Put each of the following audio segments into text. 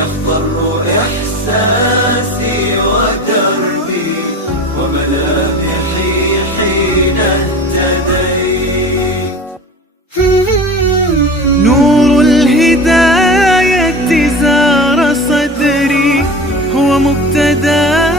يخضر إحساسي ودربي وملامحي حين اهتديت. نور الهداية زار صدري، هو مبتدأ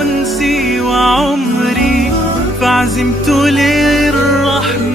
أنسي وعمري، فعزمت للرحمن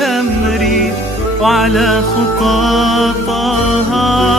أمري، وعلى خطاطها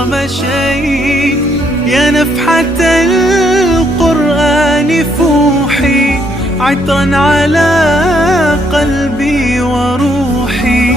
مشيت. يا نفحة القرآن فوحي، عطرا على قلبي وروحي،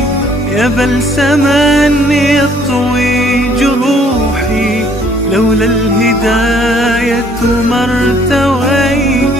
يا بلسما يطوي جروحي، لولا الهداية ما ارتويت.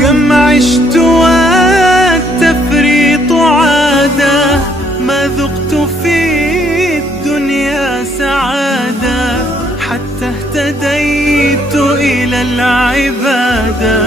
كم عشت والتفريط عادة، ما ذقت في الدنيا سعادة، حتى اهتديت إلى العبادة.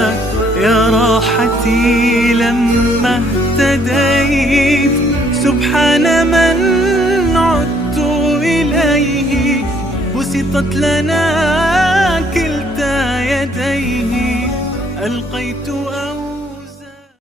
يا راحتي لما اهتديت، سبحان من عدت إليه، بسطت لنا كلتا يديه، ألقيت